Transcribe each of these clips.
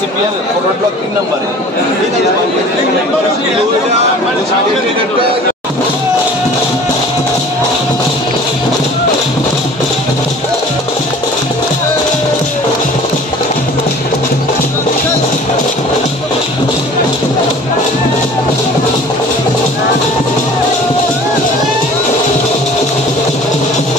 CPM forward block 3 নম্বরে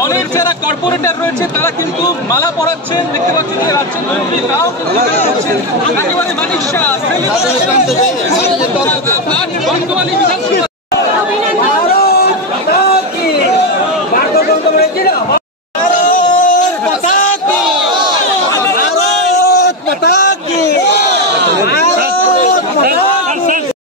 দলের যারা কর্পোরেটর রয়েছে তারা কিন্তু মালা পরাচ্ছেন, দেখতে পাচ্ছেন যে রাজ্যের মন্ত্রী তাও একেবারে মানিক শাহ বর্তমানে বিধানসভা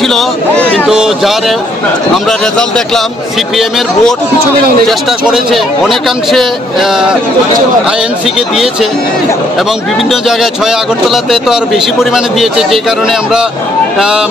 ছিল, কিন্তু যার আমরা রেজাল্ট দেখলাম সিপিএম এর ভোট চেষ্টা করেছে, অনেকাংশে আইএনসিকে দিয়েছে এবং বিভিন্ন জায়গায় 6 আগরতলাতে তো আর বেশি পরিমাণে দিয়েছে, যে কারণে আমরা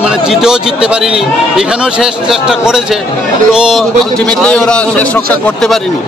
মানে জিততে পারিনি। এখানেও শেষ চেষ্টা করেছে, তো আলটিমেটলি ওরা শেষ রক্ষা করতে পারিনি।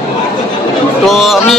তো আমি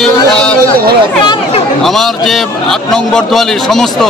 আমার যে 8 নং বর্দোয়ালির সমস্ত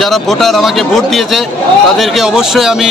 যারা ভোটার আমাকে ভোট দিয়েছে তাদেরকে অবশ্যই আমি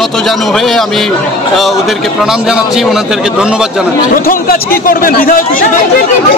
নতজানু হয়ে আমি ওদেরকে প্রণাম জানাচ্ছি, ওনাদেরকে ধন্যবাদ জানাচ্ছি। প্রথম কাজ কি করবেন বিধায়ক হিসেবে?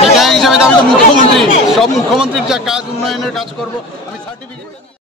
বিধায়ক হিসেবে আমি তো মুখ্যমন্ত্রী, সব মুখ্যমন্ত্রীর যা কাজ, উন্নয়নের কাজ করব।